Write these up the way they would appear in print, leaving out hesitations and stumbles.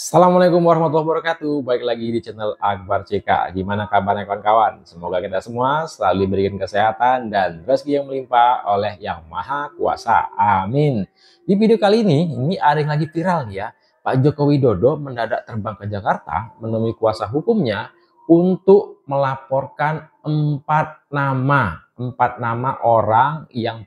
Assalamualaikum warahmatullahi wabarakatuh. Baik lagi di channel Akbar CK. Gimana kabarnya kawan-kawan? Semoga kita semua selalu diberikan kesehatan dan rezeki yang melimpah oleh Yang Maha Kuasa. Amin. Di video kali ini ada yang lagi viral nih ya. Pak Joko Widodo mendadak terbang ke Jakarta menemui kuasa hukumnya untuk melaporkan empat nama orang yang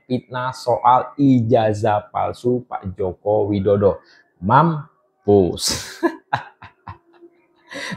fitnah soal ijazah palsu Pak Joko Widodo. Mampus.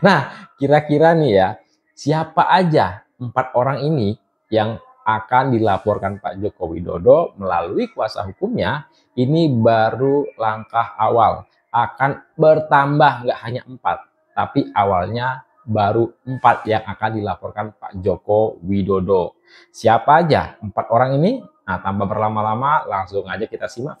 Nah, kira-kira nih ya, siapa aja empat orang ini yang akan dilaporkan Pak Joko Widodo melalui kuasa hukumnya? Ini baru langkah awal, akan bertambah nggak hanya empat, tapi awalnya baru empat yang akan dilaporkan Pak Joko Widodo. Siapa aja empat orang ini? Nah, tanpa berlama-lama, langsung aja kita simak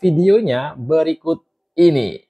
videonya berikut ini.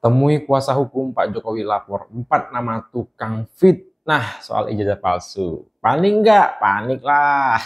Temui kuasa hukum Pak Jokowi, lapor 4 nama tukang fitnah soal ijazah palsu. Panik nggak? Panik lah.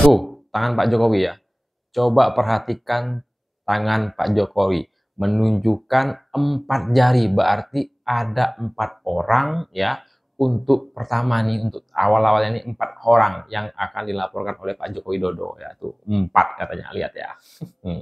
Tuh, tangan Pak Jokowi ya. Coba perhatikan tangan Pak Jokowi. Menunjukkan 4 jari, berarti ada 4 orang ya. Untuk pertama nih, untuk awal-awalnya ini 4 orang yang akan dilaporkan oleh Pak Joko Widodo ya. Tuh 4 katanya, lihat ya.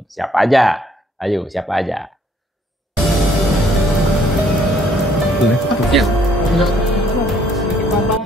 Siapa aja? Ayo, siapa aja?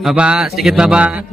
Bapak, sedikit Bapak.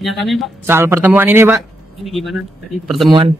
Pernyataannya Pak. Soal pertemuan ini Pak. Ini gimana tadi pertemuan?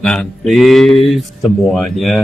Nanti semuanya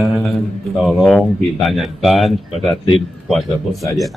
tolong ditanyakan kepada tim kuasa hukum saja.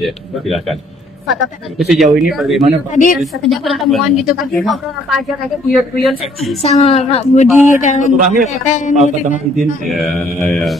Ya, silakan. Pak, tapi Itu sejauh ini bagaimana Pak? tadi sejak pertemuan gitu Pak, ngobrol apa aja kayak guyon-guyon sama Pak Budi dan Teten gitu kan. Ya,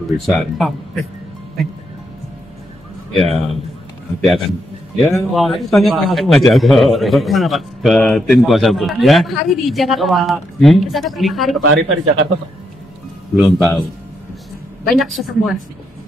tulisan. Ya, nanti akan. Ya, tanyakan langsung aja Mana Pak? ke tim kuasa hukum. Ya, Berapa hari di Jakarta Pak? Hmm? Misalkan berapa hari? Berapa hari Pak di Jakarta Pak? Belum tahu. Banyak pertemuan.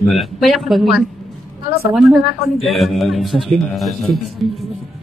Gimana? Banyak pertemuan. Kalau pertemuan dengan Tony Ya, Blair,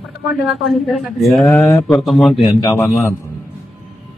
pertemuan dengan Tony Blair ya, pertemuan dengan kawan lama.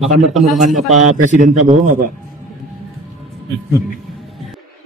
Akan bertemu dengan Bapak Presiden Prabowo nggak Pak?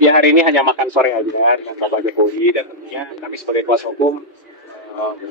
Ya, hari ini hanya makan sore aja dengan Bapak Jokowi, dan tentunya kami sebagai kuasa hukum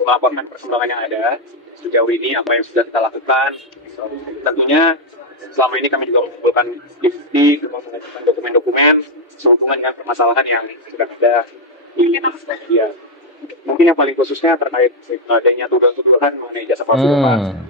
melaporkan perkembangan yang ada sejauh ini, apa yang sudah kita lakukan. Tentunya selama ini kami juga mengumpulkan bukti, mengumpulkan dokumen-dokumen sehubungan dengan permasalahan yang sudah ada di media. Mungkin yang paling khususnya terkait adanya tuduhan mengenai jasa palsu Bapak.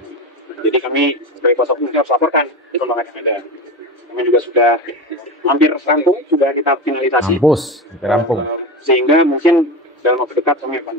Jadi kami sebagai kuasa hukum harus laporkan perkembangan yang ada. Kami juga sudah hampir rampung, sudah kita finalisasi. Mampus, hampir rampung. Sehingga mungkin dalam waktu dekat kami akan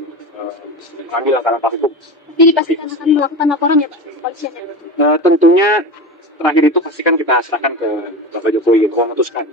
mengambil langkah-langkah hukum. Jadi dipastikan akan melakukan laporan ya Pak, kepolisian ya? Tentunya terakhir itu pastikan kita serahkan ke Bapak Jokowi untuk memutuskan.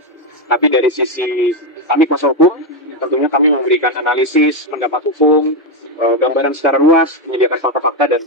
Tapi dari sisi kami kuasa hukum, tentunya kami memberikan analisis, pendapat hukum, gambaran secara luas, menyediakan fakta-fakta dan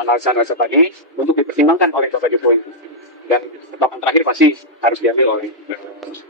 analisa-analisa tadi untuk dipertimbangkan oleh Bapak Jokowi. Dan ketetapan terakhir pasti harus diambil oleh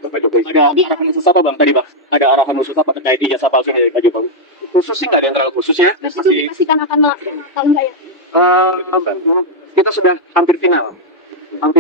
Bapak Jokowi. Ada arahan khusus apa Bang tadi Pak? Ada arahan khusus apa terkait ijazah palsu dari Pak Jokowi? Khusus sih nggak ada yang terlalu khusus ya. Terus itu dipastikan akan melakukan atau enggak ya? Kita sudah hampir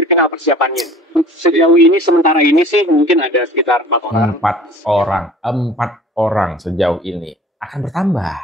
final persiapannya. Sejauh ini, sementara ini sih mungkin ada sekitar 4 orang. 4 orang sejauh ini, akan bertambah.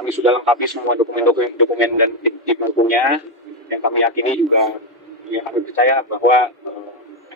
Kami sudah lengkapi semua dokumen dan tim hukumnya, yang kami yakini juga, yang kami percaya bahwa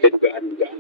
ada dugaan tindak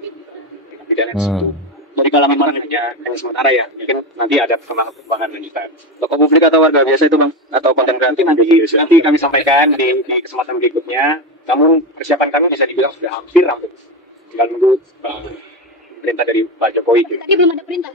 pidana di situ. Jadi kalau memang hanya sementara ya, mungkin nanti ada perkembangan lanjutan. Tokoh publik atau warga biasa itu Bang, atau konten kreatif nanti kami sampaikan di kesempatan berikutnya. Namun persiapan kami bisa dibilang sudah hampir rampung. Tinggal nunggu perintah dari Pak Jokowi. Tadi belum ada perintah.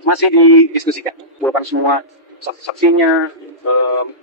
Masih didiskusikan. Kumpulkan semua saksinya,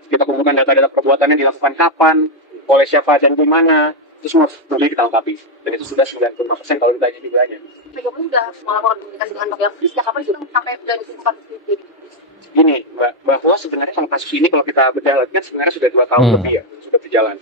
kita kumpulkan data-data perbuatannya dilakukan kapan, oleh siapa dan di mana. Itu semua perlu kita lengkapi, dan itu sudah 95% kalau ditanya jumlahnya. Pak Jokowi sudah melakukan komunikasi dengan Pak Jokowi sejak kapan sudah sampai dari 2004 Gini, bahwa sebenarnya kalau kasus ini kalau kita berjalan kan sebenarnya sudah 2 tahun lebih ya, sudah berjalan.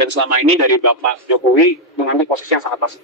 Dan selama ini dari Bapak Jokowi mengambil posisi yang sangat pas.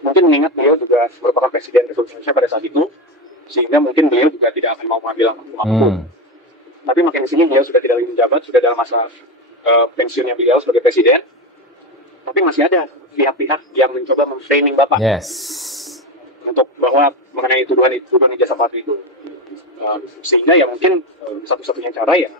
Mungkin mengingat beliau juga merupakan Presiden Republik Indonesia pada saat itu, sehingga mungkin beliau juga tidak akan mau mengambil apapun. Tapi makin di sini beliau sudah tidak lagi menjabat, sudah dalam masa pensiunnya beliau sebagai Presiden. Tapi masih ada pihak-pihak yang mencoba memframing Bapak. Yes. Untuk bahwa mengenai tuduhan ijazah palsu itu. Sehingga ya mungkin satu-satunya cara ya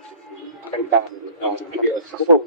akan kita ambil hukum.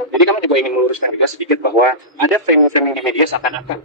Jadi kami juga ingin meluruskan juga sedikit bahwa ada framing-framing di media seakan-akan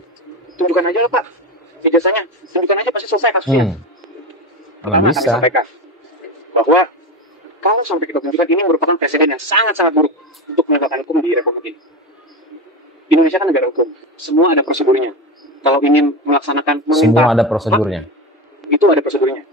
tunjukkan aja loh Pak ijazahnya, tunjukkan aja pasti selesai kasusnya. Pertama kami sampaikan bahwa kalau sampai kita tunjukkan ini merupakan presiden yang sangat-sangat buruk untuk menegakkan hukum di Republik ini. Indonesia kan negara hukum, semua ada prosedurnya. Kalau ingin melaksanakan semua ada prosedurnya. Itu ada prosedurnya.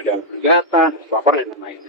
Ada data, laporan dan lain-lain.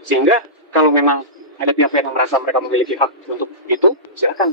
Sehingga kalau memang ada pihak-pihak yang merasa mereka memiliki hak untuk itu, silakan.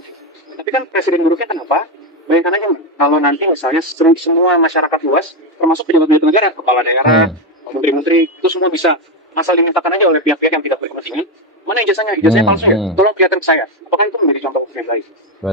Tapi kan presiden buruknya kenapa? Bayangkan aja, kalau nanti misalnya semua masyarakat luas, termasuk pejabat-pejabat negara, kepala daerah, menteri-menteri, itu semua bisa asal dimintakan aja oleh pihak-pihak yang tidak berkepentingan. Mana ijazahnya? Ijazahnya palsu ya? Tolong perlihatkan ke saya. Apakah itu menjadi contoh yang baik?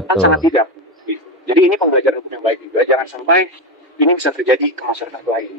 Kan sangat tidak. Jadi ini pembelajaran hukum yang baik juga. Jangan sampai ini bisa terjadi ke masyarakat lain.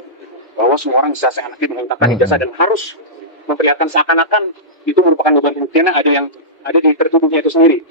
Bahwa semua orang bisa seenaknya memintakan ijazah dan harus memperlihatkan seakan-akan itu merupakan beban pembuktiannya ada di tertuduhnya itu sendiri.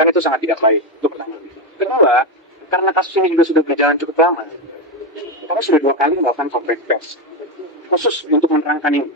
Karena itu sangat tidak baik. Itu pertama. Kedua, karena kasus ini juga sudah berjalan cukup lama, kami sudah 2 kali melakukan konferensi pers khusus untuk menerangkan ini.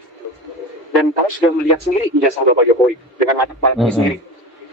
Dan kami sudah melihat sendiri ijazah Bapak Jokowi dengan mata kepala kami sendiri.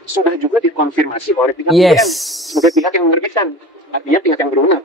Sudah juga dikonfirmasi oleh pihak UGM sebagai pihak yang menerbitkan, artinya pihak yang berwenang.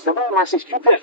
Sama masih juga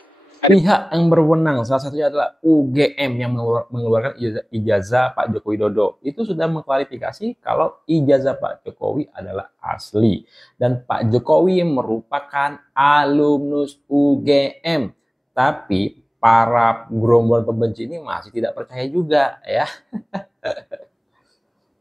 pihak yang berwenang, salah satunya adalah UGM yang mengeluarkan ijazah Pak Joko Widodo. Itu sudah mengklarifikasi kalau ijazah Pak Jokowi adalah asli. Dan Pak Jokowi merupakan alumnus UGM. Tapi para gerombolan pembenci ini masih tidak percaya juga ya.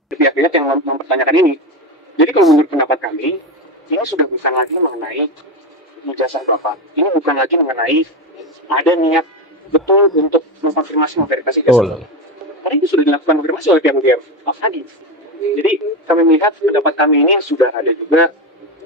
Pihak-pihak yang mempertanyakan ini. Jadi kalau menurut pendapat kami, ini sudah bukan lagi mengenai ijazah Bapak. Ini bukan lagi mengenai ada niat betul untuk mengkonfirmasi memverifikasi ijazah. Karena itu sudah dilakukan konfirmasi oleh pihak UGM tadi. Jadi kami melihat pendapat kami ini sudah ada juga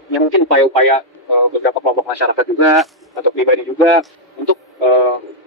yang mungkin upaya-upaya beberapa kelompok masyarakat juga atau pribadi juga untuk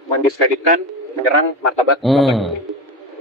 mendiskreditkan, menyerang martabat Bapak Jokowi.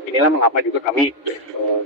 Inilah mengapa juga kami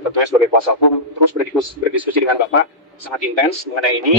tentunya sebagai kuasa hukum terus berdiskusi dengan Bapak sangat intens mengenai ini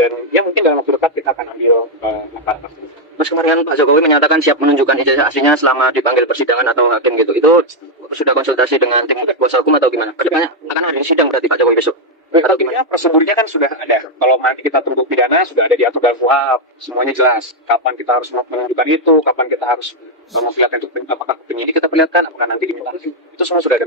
dan ya mungkin dalam waktu dekat kita akan ambil langkah tersebut. Mas, kemarin Pak Jokowi menyatakan siap menunjukkan ijazah aslinya selama dipanggil persidangan atau hakim gitu. Itu sudah konsultasi dengan tim kuasa hukum atau gimana? Kedepannya akan ada di sidang berarti Pak Jokowi besok? Atau gimana? Prosedurnya kan sudah ada. Kalau nanti kita tuntut pidana sudah ada diatur dalam KUHP, semuanya jelas. Kapan kita harus menunjukkan itu, kapan kita harus memperlihatkan itu, apakah penyidik kita perlihatkan, apakah nanti diminta. Itu semua sudah ada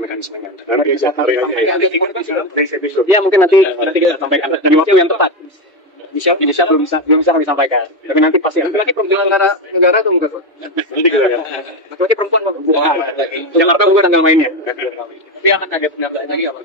mekanismenya. Ya mungkin nanti kita sampaikan dari waktu yang tepat. Indonesia belum bisa kami sampaikan. Tapi nanti pasti lagi perempuan negara atau enggak? Laki-laki perempuan Jakarta bukan tanggal mainnya. Tapi akan ada pendapat lagi apa?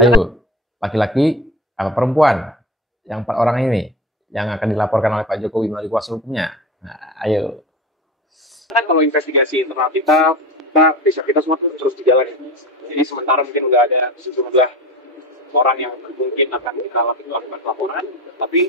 Ayo, laki-laki apa perempuan? Yang 4 orang ini yang akan dilaporkan oleh Pak Jokowi melalui kuasa hukumnya. Nah, ayo. Kan kalau investigasi internal kita semua terus dijalani. Jadi sementara mungkin udah ada sejumlah orang yang mungkin akan kita lakukan laporan, tapi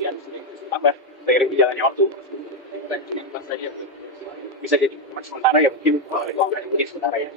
seiring berjalannya waktu bisa jadi sementara ya mungkin sementara ya.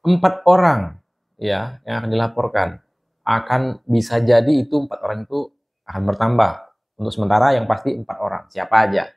4 orang ya yang akan dilaporkan akan bisa jadi itu 4 orang itu akan bertambah. Untuk sementara yang pasti 4 orang. Siapa aja?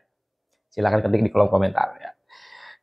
Silakan ketik di kolom komentar ya.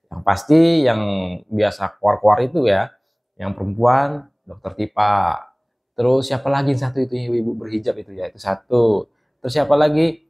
Yang pasti yang biasa keluar-keluar itu ya, yang perempuan Dokter Tipa. Terus siapa lagi satu itu ibu berhijab itu ya, itu satu. Terus siapa lagi?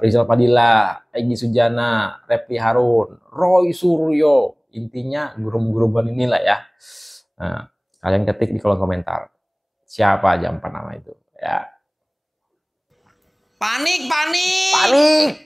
Rizal Padilla, Egy Sujana, Repli Harun, Roy Suryo. Intinya gerombolan inilah ya. Nah, kalian ketik di kolom komentar. Siapa aja 4 nama itu ya. Panik.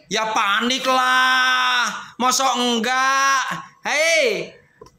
Ya panik lah. Mosok enggak. Hei,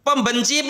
pembenci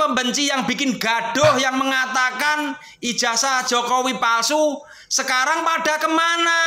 yang bikin gaduh, yang mengatakan ijazah Jokowi palsu, sekarang pada kemana?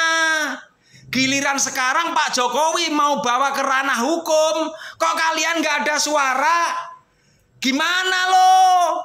Giliran sekarang Pak Jokowi mau bawa ke ranah hukum, kok kalian nggak ada suara? Gimana loh?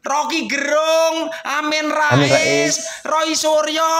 Rocky Gerung, Amin Amin Rais, Roy Suryo,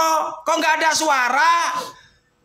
kok nggak ada suara?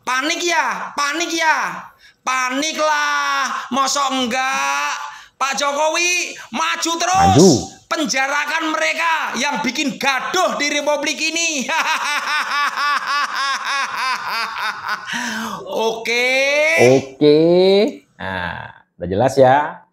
Panik ya, panik ya, panik lah, mosok enggak? Pak Jokowi maju terus, Maju. penjarakan mereka yang bikin gaduh di Republik ini. Oke. Oke. Nah, udah jelas ya.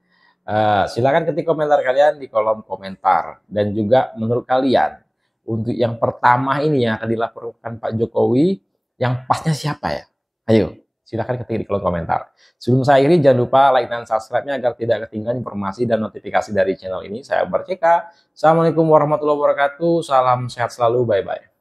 Silakan ketik komentar kalian di kolom komentar. Dan juga menurut kalian, untuk yang pertama ini yang akan dilaporkan Pak Jokowi, yang pasnya siapa ya? Ayo, silakan ketik di kolom komentar. Sebelum saya akhiri, jangan lupa like dan subscribe-nya agar tidak ketinggalan informasi dan notifikasi dari channel ini. Saya Akbar CK. Assalamualaikum warahmatullahi wabarakatuh. Salam sehat selalu. Bye-bye.